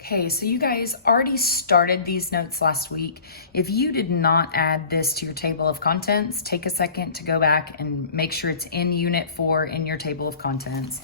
Okay, so you guys already started these notes last week. If you did not add this to your table of contents, take a second to go back and make sure it's in Unit 4 in your table of contents.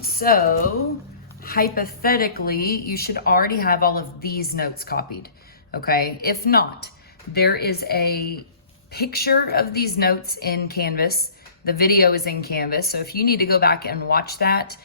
So hypothetically, you should already have all of these notes copied, okay? If not, there is a picture of these notes in Canvas. The video is in Canvas, so if you need to go back and watch that,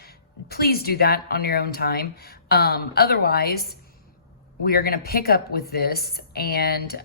please do that on your own time. Otherwise, we are going to pick up with this and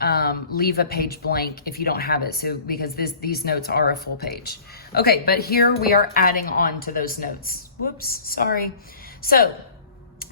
leave a page blank if you don't have it. So because these notes are a full page. Okay, but here we are adding on to those notes. Whoops, sorry. So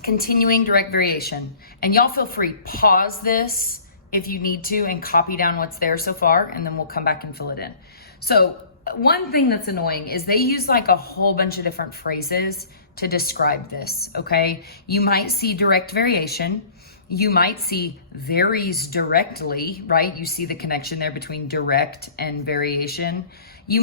continuing direct variation, and y'all feel free, pause this if you need to and copy down what's there so far, and then we'll come back and fill it in. So one thing that's annoying is they use like a whole bunch of different phrases to describe this, okay? You might see direct variation. You might see varies directly, right? You see the connection there between direct and variation. You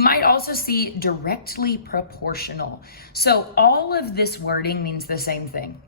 might also see directly proportional. So all of this wording means the same thing.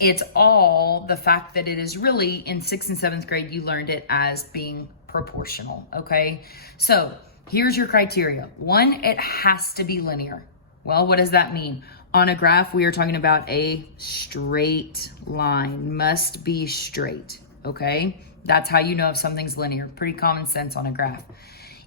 It's all the fact that it is really, in 6th and 7th grade, you learned it as being proportional, okay? So here's your criteria. 1, it has to be linear. Well, what does that mean? On a graph, we are talking about a straight line, must be straight, okay? That's how you know if something's linear. Pretty common sense on a graph.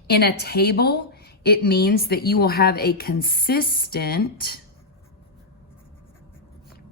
In a table, it means that you will have a consistent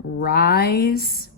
rise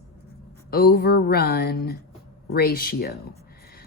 over run ratio.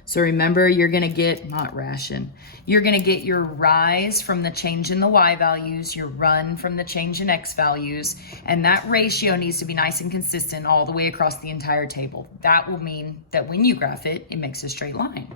So remember, you're gonna get, not ration, you're gonna get your rise from the change in the Y values, your run from the change in X values, and that ratio needs to be nice and consistent all the way across the entire table. That will mean that when you graph it, it makes a straight line.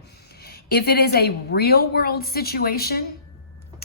If it is a real world situation,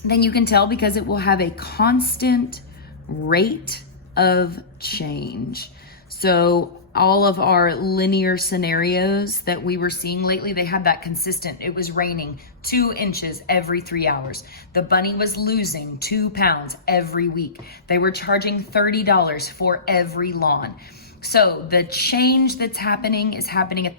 then you can tell because it will have a constant rate of change. So all of our linear scenarios that we were seeing lately, they had that consistent. It was raining 2 inches every 3 hours. The bunny was losing 2 pounds every week. They were charging $30 for every lawn. So the change that's happening is happening at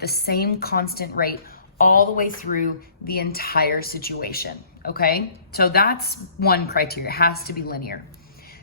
the same constant rate all the way through the entire situation, okay? So that's one criteria, it has to be linear.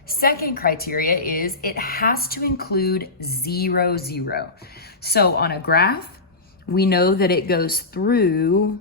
Second criteria is it has to include 0, 0. So on a graph, we know that it goes through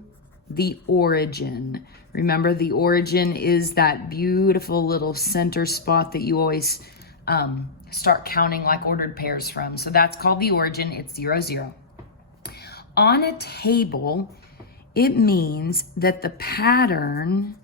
the origin. Remember, the origin is that beautiful little center spot that you always start counting like ordered pairs from. So that's called the origin, it's 0, 0. On a table, it means that the pattern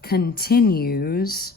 continues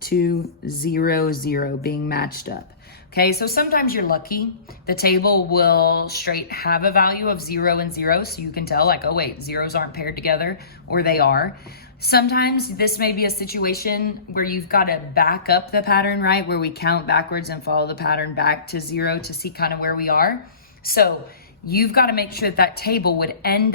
to 0, 0 being matched up. Okay, so sometimes you're lucky. The table will straight have a value of 0 and 0, so you can tell like, oh wait, zeros aren't paired together, or they are. Sometimes this may be a situation where you've got to back up the pattern, right? Where we count backwards and follow the pattern back to 0 to see kind of where we are. So you've got to make sure that that table would end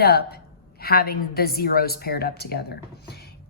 up having the zeros paired up together.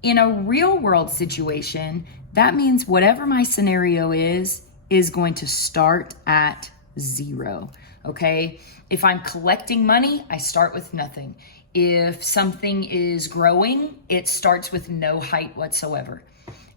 In a real world situation, that means whatever my scenario is going to start at 0, okay? If I'm collecting money, I start with nothing. If something is growing, it starts with no height whatsoever.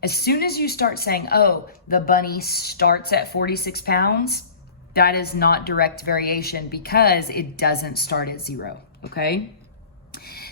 As soon as you start saying, oh, the bunny starts at 46 pounds, that is not direct variation because it doesn't start at 0, okay?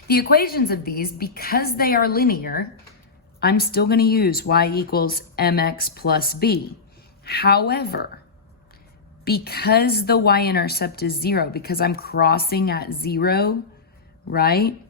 The equations of these, because they are linear, I'm still going to use y equals mx plus b. However, because the y-intercept is 0, because I'm crossing at 0, right?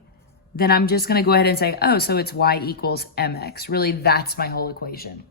Then I'm just going to go ahead and say, oh, so it's y equals mx. Really, that's my whole equation.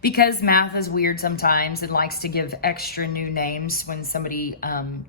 Because math is weird sometimes and likes to give extra new names when somebody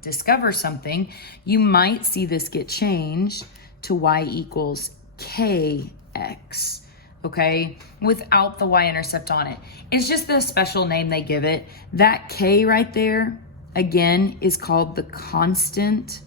discovers something, you might see this get changed to y equals kx. Okay, without the y-intercept on it. It's just the special name they give it. That k right there, again, is called the constant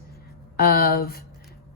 of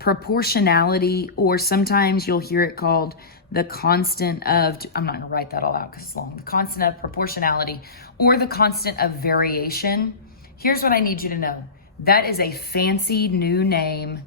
proportionality, or sometimes you'll hear it called the constant of, I'm not gonna write that all out because it's long, the constant of proportionality, or the constant of variation, here's what I need you to know. That is a fancy new name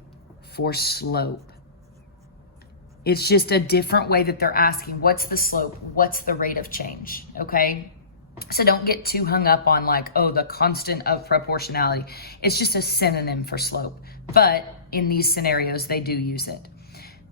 for slope. It's just a different way that they're asking, what's the slope? What's the rate of change, okay? So don't get too hung up on like, oh, the constant of proportionality. It's just a synonym for slope. But in these scenarios, they do use it.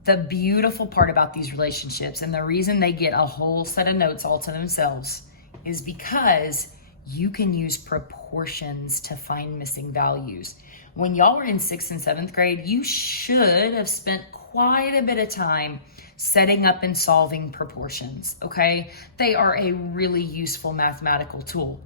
The beautiful part about these relationships, and the reason they get a whole set of notes all to themselves, is because you can use proportions to find missing values. When y'all were in 6th and 7th grade, you should have spent quite a bit of time setting up and solving proportions, okay? They are a really useful mathematical tool.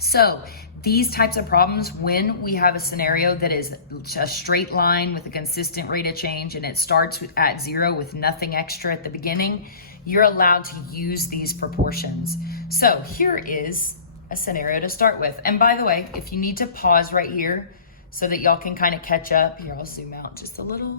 So these types of problems, when we have a scenario that is a straight line with a consistent rate of change and it starts at 0 with nothing extra at the beginning, you're allowed to use these proportions. So here is a scenario to start with. And by the way, if you need to pause right here so that y'all can kind of catch up, here, I'll zoom out just a little.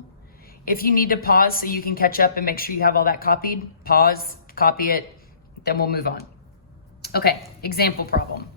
If you need to pause so you can catch up and make sure you have all that copied, pause, copy it, then we'll move on. Okay, example problem.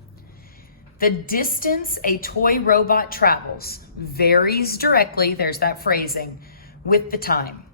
The distance a toy robot travels varies directly, there's that phrasing, with the time.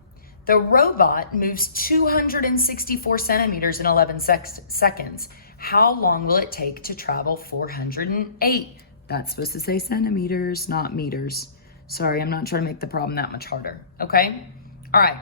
The robot moves 264 centimeters in 11 seconds. How long will it take to travel 408? That's supposed to say centimeters, not meters. Sorry, I'm not trying to make the problem that much harder, okay? All right,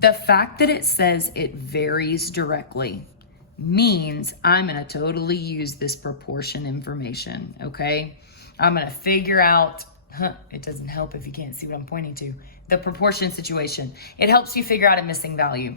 the fact that it says it varies directly means I'm gonna totally use this proportion information, okay? I'm gonna figure out, it doesn't help if you can't see what I'm pointing to, the proportion situation. It helps you figure out a missing value.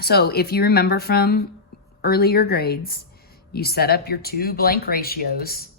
So if you remember from earlier grades, you set up your two blank ratios.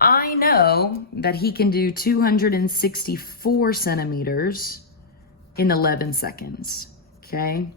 I know that he can do 264 centimeters in 11 seconds, okay?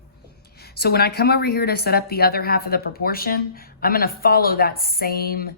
So when I come over here to set up the other half of the proportion, I'm gonna follow that same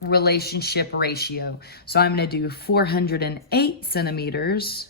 relationship ratio. So I'm gonna do 408 centimeters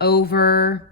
over,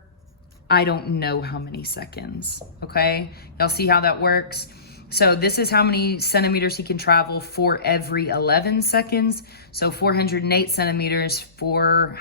I don't know how many seconds, okay? Y'all see how that works? So this is how many centimeters he can travel for every 11 seconds. So 408 centimeters for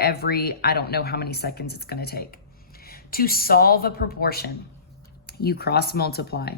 every, I don't know how many seconds it's gonna take. To solve a proportion, you cross multiply.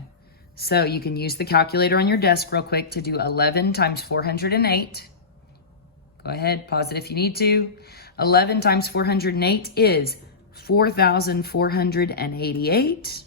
So you can use the calculator on your desk real quick to do 11 times 408. Go ahead, pause it if you need to. 11 times 408 is 4,488.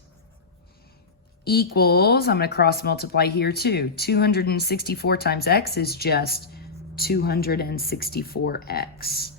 Equals, I'm gonna cross multiply here too. 264 times x is just 264x.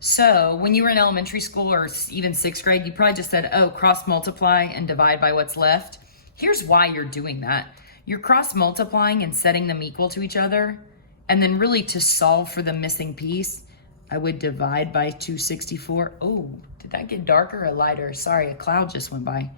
So when you were in elementary school or even 6th grade, you probably just said, oh, cross multiply and divide by what's left. Here's why you're doing that. You're cross multiplying and setting them equal to each other. And then really to solve for the missing piece, I would divide by 264. Oh, did that get darker or lighter? Sorry, a cloud just went by.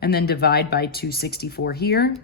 And then divide by 264 here.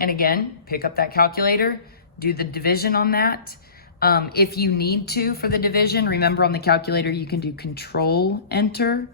And again, pick up that calculator, do the division on that. If you need to for the division, remember on the calculator, you can do Control Enter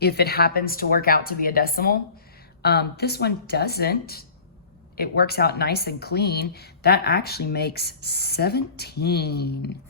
if it happens to work out to be a decimal. This one doesn't. It works out nice and clean. That actually makes 17.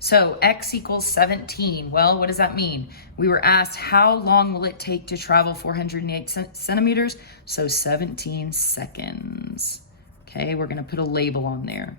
So x equals 17. Well, what does that mean? We were asked how long will it take to travel 408 centimeters? So 17 seconds. Okay, we're gonna put a label on there.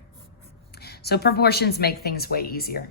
So proportions make things way easier.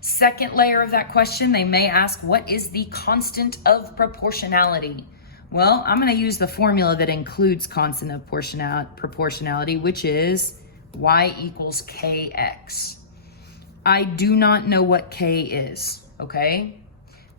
Second layer of that question, they may ask, what is the constant of proportionality? Well, I'm gonna use the formula that includes constant of proportionality, which is y equals kx. I do not know what k is, okay?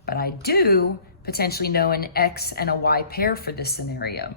But I do potentially know an x and a y pair for this scenario.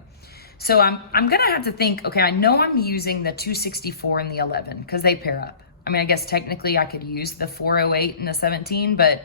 So I'm gonna have to think, okay, I know I'm using the 264 and the 11 because they pair up. I mean, I guess technically I could use the 408 and the 17, but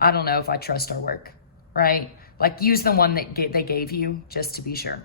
I don't know if I trust our work, right? Like use the one that they gave you just to be sure.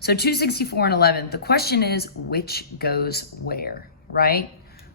So 264 and 11, the question is which goes where, right?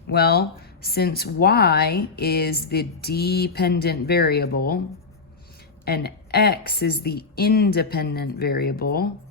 Well, since y is the dependent variable, and X is the independent variable.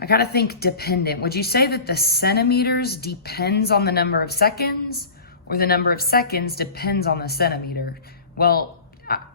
I gotta think dependent. Would you say that the centimeters depends on the number of seconds, or the number of seconds depends on the centimeter? Well,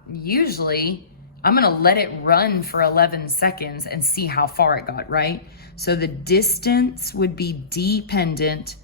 usually I'm gonna let it run for 11 seconds and see how far it got, right? So the distance would be dependent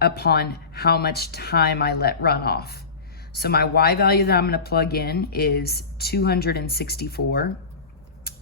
upon how much time I let run off. So my Y value that I'm gonna plug in is 264.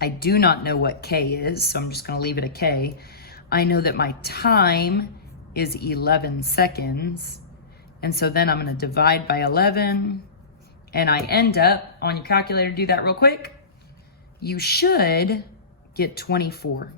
I do not know what K is, so I'm just gonna leave it a K. I know that my time is 11 seconds. And so then I'm gonna divide by 11, and I end up, on your calculator, do that real quick. You should get 24.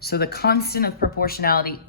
So the constant of proportionality,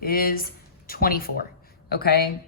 is 24, okay?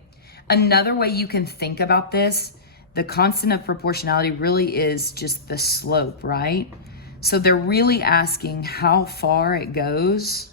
Another way you can think about this, the constant of proportionality really is just the slope, right? So they're really asking how far it goes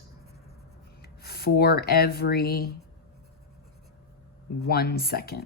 for every 1 second,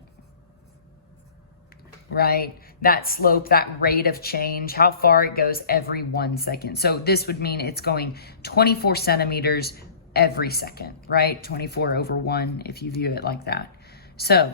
right? That slope, that rate of change, how far it goes every 1 second. So this would mean it's going 24 centimeters every second, right? 24 over 1 if you view it like that. So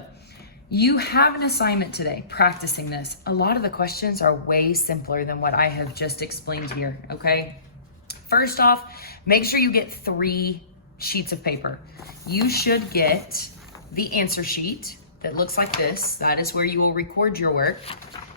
you have an assignment today practicing this. A lot of the questions are way simpler than what I have just explained here, okay? First off, make sure you get 3 sheets of paper. You should get the answer sheet that looks like this. That is where you will record your work.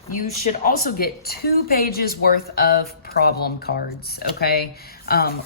You should also get 2 pages worth of problem cards, okay?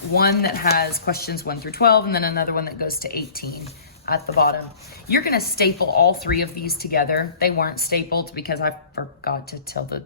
One that has questions 1 through 12, and then another one that goes to 18 at the bottom. You're gonna staple all 3 of these together. They weren't stapled because I forgot to tell the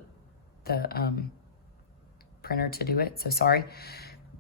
printer to do it, so sorry.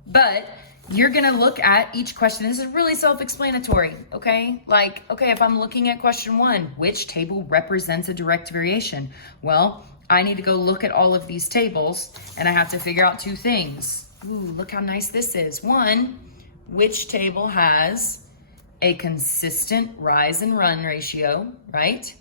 But you're gonna look at each question. This is really self-explanatory, okay? Like, okay, if I'm looking at question 1, which table represents a direct variation? Well, I need to go look at all of these tables, and I have to figure out 2 things. Ooh, look how nice this is. 1, which table has a consistent rise and run ratio, right?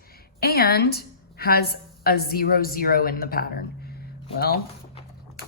And has a 0, 0 in the pattern. Well,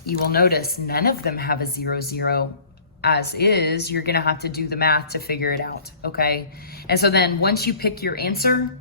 you will notice none of them have a 0, 0 as is. You're gonna have to do the math to figure it out, okay? And so then once you pick your answer,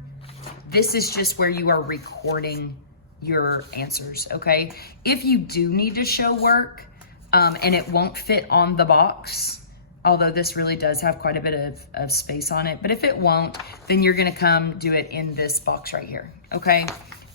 this is just where you are recording your answers, okay? If you do need to show work and it won't fit on the box, although this really does have quite a bit of space on it, but if it won't, then you're gonna come do it in this box right here, okay?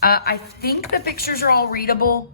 I think the pictures are all readable.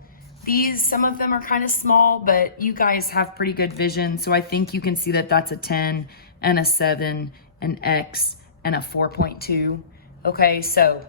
Some of them are kind of small, but you guys have pretty good vision, so I think you can see that that's a 10 and a 7, an X, and a 4.2. Okay, so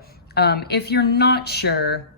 if you're not sure,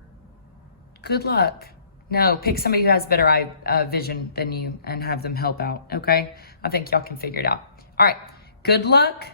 good luck. No, pick somebody who has better eye vision than you and have them help out, okay? I think y'all can figure it out. All right, good luck.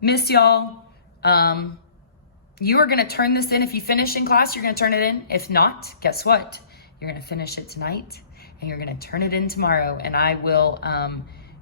Miss y'all. You are gonna turn this in. If you finish in class, you're gonna turn it in. If not, guess what? You're gonna finish it tonight and you're gonna turn it in tomorrow, and I will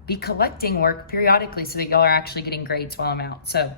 be collecting work periodically so that y'all are actually getting grades while I'm out. So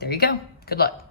there you go. Good luck.